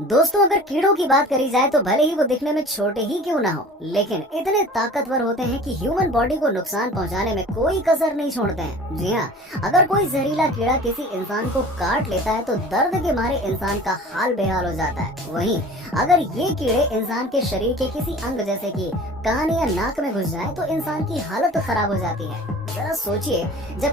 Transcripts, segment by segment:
दोस्तों, अगर कीड़ों की बात करी जाए तो भले ही वो दिखने में छोटे ही क्यों ना हो, लेकिन इतने ताकतवर होते हैं कि ह्यूमन बॉडी को नुकसान पहुंचाने में कोई कसर नहीं छोड़ते हैं। जी हाँ, अगर कोई जहरीला कीड़ा किसी इंसान को काट लेता है तो दर्द के मारे इंसान का हाल बेहाल हो जाता है। वहीं अगर ये कीड़े इंसान के शरीर के किसी अंग जैसे कि कान या नाक में घुस जाए तो इंसान की हालत खराब हो जाती है। जरा सोचिए, जब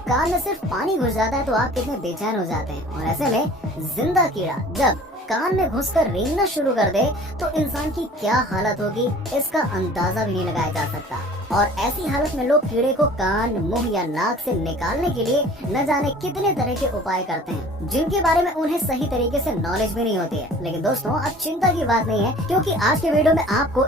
कान में सिर्फ पानी घुस जाता है तो आप कितने बेचैन हो जाते हैं, और ऐसे में जिंदा कीड़ा जब कान में घुसकर रेंगना शुरू कर दे तो इंसान की क्या हालत होगी, इसका अंदाजा भी नहीं लगाया जा सकता। और ऐसी हालत में लोग कीड़े को कान, मुंह या नाक से निकालने के लिए न जाने कितने तरह के उपाय करते हैं, जिनके बारे में उन्हें सही तरीके से नॉलेज भी नहीं होती है। लेकिन दोस्तों, अब चिंता की बात नहीं है, क्योंकि आज के वीडियो में आपको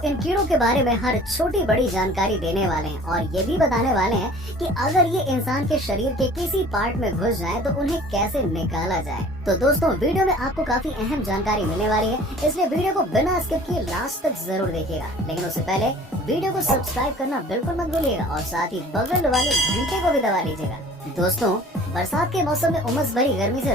इन कीड़ों के बारे में हर छोटी बड़ी जानकारी देने वाले हैं और ये भी बताने वाले हैं कि अगर ये इंसान के शरीर के किसी पार्ट में घुस जाए तो उन्हें कैसे निकाला जाए। तो दोस्तों, वीडियो में आपको काफी अहम जानकारी मिलने वाली है, इसलिए वीडियो को बिना स्किप किए लास्ट तक जरूर देखिएगा। लेकिन उससे पहले वीडियो को सब्सक्राइब करना बिल्कुल मत भूलिएगा और साथ ही बगल वाले घंटे को भी दबा लीजिएगा। दोस्तों, बरसात के मौसम में उमस भरी गर्मी से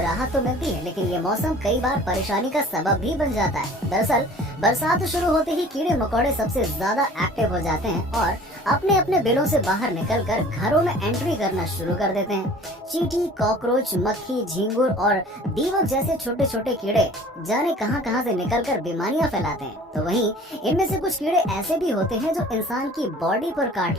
राहत तो मिलती है, लेकिन ये मौसम कई बार परेशानी का सबब भी बन जाता है। दरअसल बरसात शुरू होते ही कीड़े मकोड़े सबसे ज्यादा एक्टिव हो जाते हैं और अपने अपने बिलों से बाहर निकलकर घरों में एंट्री करना शुरू कर देते हैं। चींटी, कॉकरोच, मक्खी, झींगुर और दीमक जैसे छोटे छोटे कीड़े जाने कहां से निकलकर बीमारियां फैलाते हैं। तो वहीं इनमें से कुछ कीड़े ऐसे भी होते हैं जो इंसान की बॉडी पर काट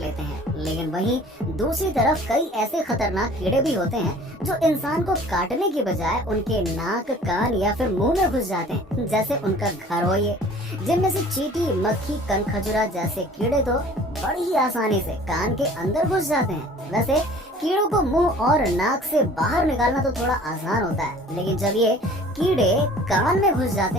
लेते हैं, लेकिन वहीं दूसरी तरफ कई ऐसे खतरनाक कीड़े भी होते हैं जो इंसान को काटने की बजाय उनके नाक, कान या फिर मुंह में घुस जाते हैं, जैसे उनका घर हो ये। जिनमें से चींटी, मक्खी, कनखजूरा जैसे कीड़े तो बड़ी ही आसानी से कान के अंदर घुस जाते हैं। वैसे कीड़ों को मुंह और नाक से बाहर निकालना तो थोड़ा आसान होता है, लेकिन जब ये कीड़े कान में घुस जाते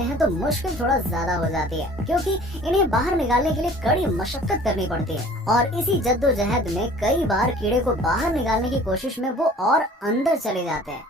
हैं तो मुश्किल थोड़ा ज्यादा हो जाती है, क्योंकि इन्हें बाहर निकालने के लिए कड़ी मशक्कत करनी पड़ती है। और इसी जद्दोजहद में कई बार कीड़े को बाहर निकालने की कोशिश में वो और अंदर चले जाते हैं।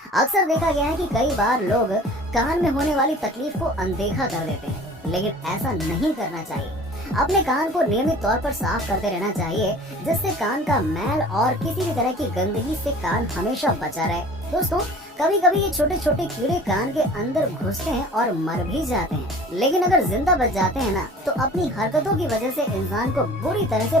अक्सर देखा गया है कि कई बार लोग कान में होने वाली तकलीफ को अनदेखा कर देते हैं, लेकिन ऐसा नहीं करना चाहिए। अपने कान को नियमित तौर पर साफ करते रहना चाहिए, जिससे कान का मैल और किसी भी तरह की गंदगी से कान हमेशा बचा रहे। दोस्तों, कभी कभी ये छोटे छोटे कीड़े कान के अंदर घुसते हैं और मर भी जाते हैं, लेकिन अगर जिंदा बच जाते हैं ना, तो अपनी हरकतों की वजह से इंसान को बुरी तरह से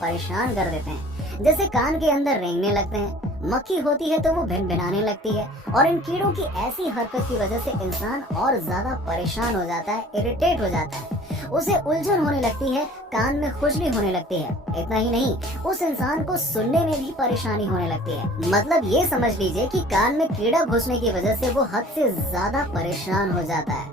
परेशान कर देते हैं। जैसे कान के अंदर रेंगने लगते हैं, मक्खी होती है तो वो भिनभिनाने लगती है, और इन कीड़ों की ऐसी हरकत की वजह से इंसान और ज्यादा परेशान हो जाता है, इरिटेट हो जाता है, उसे उलझन होने लगती है, कान में खुजली होने लगती है। इतना ही नहीं, उस इंसान को सुनने में भी परेशानी होने लगती है। मतलब ये समझ लीजिए कि कान में कीड़ा घुसने की वजह से वो हद से ज्यादा परेशान हो जाता है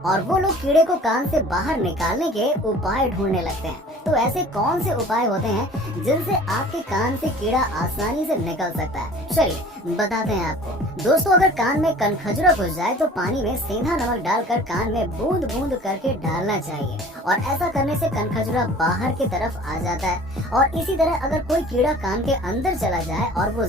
और वो लोग कीड़े को कान से बाहर निकालने के उपाय ढूंढने लगते हैं। तो ऐसे कौन से उपाय होते हैं जिनसे आपके कान से कीड़ा आसानी से निकल सकता है? चलिए बताते हैं आपको। दोस्तों, अगर कान में कनखजूरा घुस जाए तो पानी में सेंधा नमक डालकर कान में बूंद बूंद करके डालना चाहिए, और ऐसा करने से कनखजूरा बाहर की तरफ आ जाता है। और इसी तरह अगर कोई कीड़ा कान के अंदर चला जाए और वो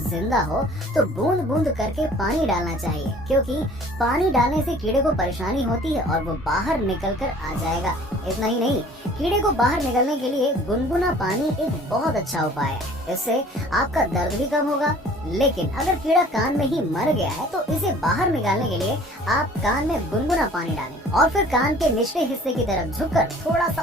जिंदा हो तो बूंद बूंद करके पानी डालना चाहिए, क्योंकि पानी डालने से कीड़े को परेशानी होती है और वो बाहर निकल कर आ जाएगा। इतना ही नहीं, कीड़े को बाहर निकलने के लिए गुनगुना पानी एक बहुत अच्छा उपाय है। इससे आपका दर्द भी कम होगा। लेकिन अगर कीड़ा कान में ही मर गया है तो इसे बाहर निकालने के लिए आप कान में गुनगुना पानी डालें और फिर कान के निचले हिस्से की तरफ झुककर थोड़ा सा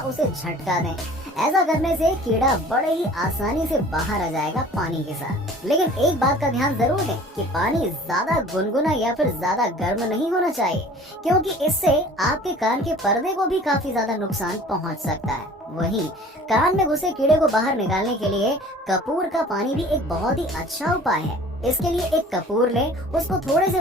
उसे झटका दें। ऐसा करने से कीड़ा बड़े ही आसानी से बाहर आ जाएगा पानी के साथ। लेकिन एक बात का ध्यान जरूर दें कि पानी ज्यादा गुनगुना या फिर ज्यादा गर्म नहीं होना चाहिए, क्योंकि इससे आपके कान के पर्दे को भी काफी ज्यादा नुकसान पहुंच सकता है। वहीं कान में घुसे कीड़े को बाहर निकालने के लिए कपूर का पानी भी एक बहुत ही अच्छा उपाय है। इसके लिए एक कपूर लें, उसको थोड़े से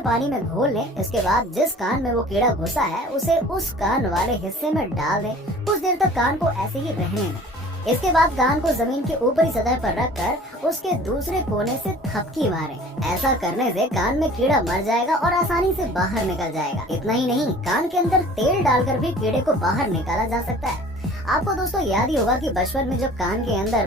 पानी में घोल लें। इसके बाद जिस कान में वो कीड़ा घुसा है उसे उस कान वाले हिस्से में डाल दें। कुछ देर तक कान को ऐसे ही रहने दें। इसके बाद कान को जमीन के ऊपरी सतह पर रखकर उसके दूसरे कोने से थपकी मारें। ऐसा करने से कान में कीड़ा मर जाएगा और आसानी से बाहर निकल जाएगा। इतना ही नहीं, कान के अंदर तेल डालकर भी कीड़े को बाहर निकाला जा सकता है। आपको दोस्तों याद ही होगा कि बचपन में जब कान के अंदर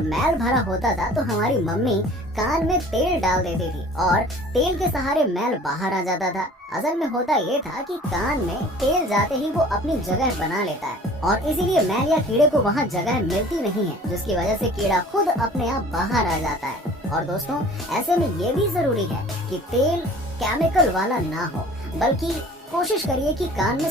मैल भरा होता था तो हमारी मम्मी कान में तेल डाल देती थी और तेल के सहारे मैल बाहर आ जाता था। असल में होता ये था कि कान में तेल जाते ही वो अपनी जगह बना लेता है और इसीलिए मैल या कीड़े को वहाँ जगह मिलती नहीं है, जिसकी वजह से कीड़ा खुद अपने आप बाहर आ जाता है। और दोस्तों, ऐसे में ये भी जरूरी है कि तेल केमिकल वाला ना हो, बल्कि कोशिश करिए कि कान में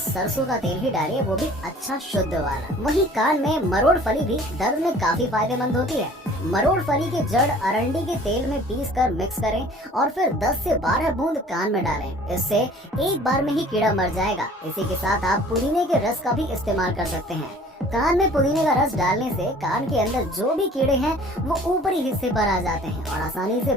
सरसों का तेल ही डालिए, वो भी अच्छा शुद्ध वाला। वहीं कान में मरोड़ फली भी दर्द में काफी फायदेमंद होती है। मरोड़ फली के जड़ अरंडी के तेल में पीस कर मिक्स करें और फिर 10 से 12 बूंद कान में डालें। इससे एक बार में ही कीड़ा मर जाएगा। इसी के साथ आप पुदीने के रस का भी इस्तेमाल कर सकते हैं। कान में पुदीने का रस डालने से कान के अंदर जो भी कीड़े हैं वो ऊपरी हिस्से पर आ जाते हैं और आसानी से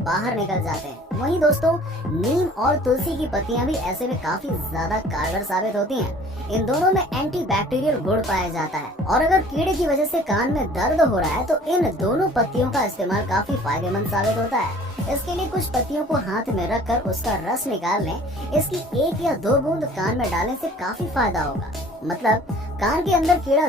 बाहर निकल जाते हैं। वहीं दोस्तों, नीम और तुलसी की पत्तियां भी ऐसे में काफी ज्यादा कारगर साबित होती हैं। इन दोनों में एंटीबैक्टीरियल गुण पाया जाता है और अगर कीड़े की वजह से कान में दर्द हो रहा है तो इन दोनों पत्तियों का इस्तेमाल काफी फायदेमंद साबित होता है। इसके लिए कुछ पत्तियों को हाथ में रखकर उसका रस निकाल लें। इसकी 1 या 2 बूंद कान में डालने से काफी फायदा होगा। मतलब कान के अंदर कीड़ा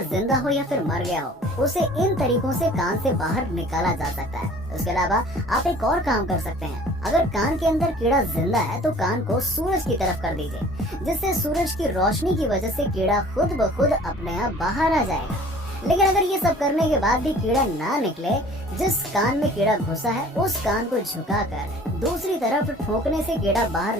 जिंदा हो या फिर मर गया हो, उसे इन तरीकों से कान से बाहर निकाला जा सकता है। इसके अलावा आप एक और काम कर सकते हैं। अगर कान के अंदर कीड़ा जिंदा है तो कान को सूरज की तरफ कर दीजिए, जिससे सूरज की रोशनी की वजह से कीड़ा खुद ब खुद अपने आप बाहर आ जाएगा। लेकिन अगर ये सब करने के बाद भी कीड़ा ना निकले, जिस कान में कीड़ा घुसा है उस कान को झुकाकर दूसरी तरफ ठोकने से कीड़ा बाहर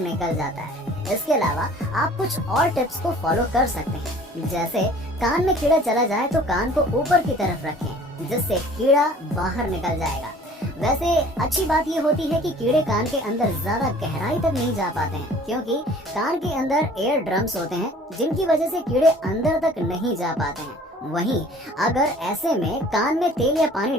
निकल जाता है। इसके अलावा आप कुछ और टिप्स को फॉलो कर सकते हैं, जैसे कान में कीड़ा चला जाए तो कान को ऊपर की तरफ रखें, जिससे कीड़ा बाहर निकल जाएगा। वैसे अच्छी बात ये होती है कि कीड़े कान के अंदर ज्यादा गहराई तक नहीं जा पाते हैं, क्योंकि कान के अंदर एयर ड्रम्स होते हैं जिनकी वजह से कीड़े अंदर तक नहीं जा पाते हैं। वहीं अगर ऐसे में कान में तेल या पानी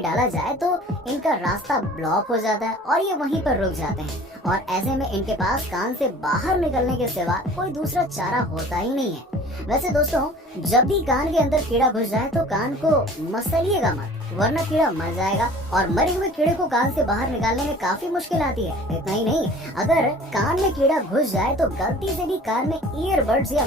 डाला जाए तो इनका रास्ता ब्लॉक हो जाता है और ये वहीं पर रुक जाते हैं और ऐसे में इनके पास कान से बाहर निकलने के सिवा कोई दूसरा चारा होता ही नहीं है। वैसे दोस्तों, जब भी कान के अंदर कीड़ा घुस जाए तो कान को मसलिएगा मत, वरना कीड़ा मर जाएगा और मरे हुए कीड़े को कान से बाहर निकालने में काफी मुश्किल आती है। इतना ही नहीं, अगर कान में कीड़ा घुस जाए तो गलती से भी कान में ईयरबड्स या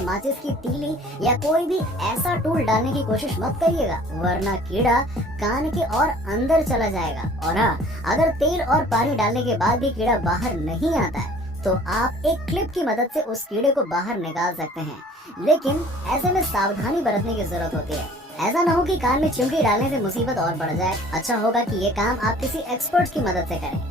माचिस की तीली या कोई भी ऐसा टूल डालने की कोशिश मत करिएगा, वरना कीड़ा कान के और अंदर चला जाएगा। और हाँ, अगर तेल और पानी डालने के बाद भी कीड़ा बाहर नहीं आता है तो आप एक क्लिप की मदद से उस कीड़े को बाहर निकाल सकते हैं। लेकिन ऐसे में सावधानी बरतने की जरूरत होती है। ऐसा ना हो कि कान में चिमटी डालने से मुसीबत और बढ़ जाए। अच्छा होगा कि ये काम आप किसी एक्सपर्ट की मदद से करें,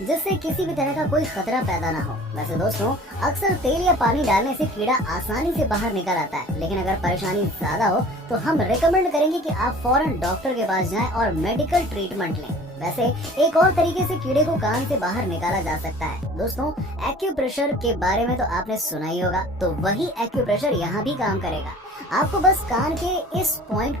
जिससे किसी भी तरह का कोई खतरा पैदा ना हो। वैसे दोस्तों, अक्सर तेल या पानी डालने से कीड़ा आसानी से बाहर निकल आता है, लेकिन अगर परेशानी ज्यादा हो तो हम रिकमेंड करेंगे कि आप फौरन डॉक्टर के पास जाएं और मेडिकल ट्रीटमेंट लें। वैसे एक और तरीके से कीड़े को कान से बाहर निकाला जा सकता है। दोस्तों, एक्यूप्रेशर के बारे में तो आपने सुना ही होगा, तो वही एक्यूप्रेशर यहाँ भी काम करेगा। आपको बस कान के इस पॉइंट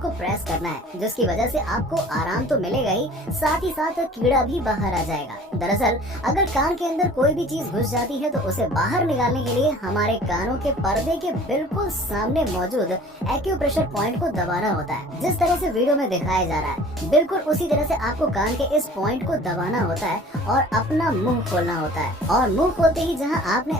को प्रेस करना है, जिसकी वजह से आपको आराम तो मिलेगा ही, साथ ही साथ कीड़ा भी बाहर आ जाएगा। दरअसल अगर कान के अंदर कोई भी चीज घुस जाती है तो उसे बाहर निकालने के लिए हमारे कानों के पर्दे के बिल्कुल सामने मौजूद एक्यूप्रेशर पॉइंट को दबाना होता है। जिस तरह से वीडियो में दिखाया जा रहा है, बिल्कुल उसी तरह से आपको कान के इस पॉइंट को दबाना होता है और अपना मुंह खोलना होता है। और मुंह खोलते ही जहाँ आपने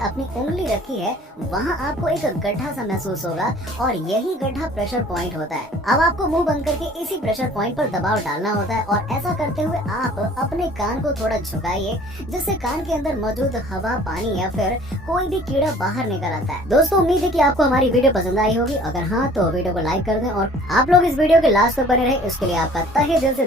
अपनी उंगली रखी है वहाँ आपको एक गड्ढा सा महसूस होगा और यही गड्ढा प्रेशर पॉइंट होता है। अब आपको मुंह बंद करके इसी प्रेशर पॉइंट पर दबाव डालना होता है और ऐसा करते हुए आप अपने कान को थोड़ा झुकाइए, जिससे कान के अंदर मौजूद हवा, पानी या फिर कोई भी कीड़ा बाहर निकल आता है। दोस्तों, उम्मीद है कि आपको हमारी वीडियो पसंद आई होगी। अगर हाँ तो वीडियो को लाइक कर दें और आप लोग इस वीडियो के लास्ट तक बने रहे, इसके लिए आपका तहे दिल से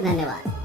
धन्यवाद।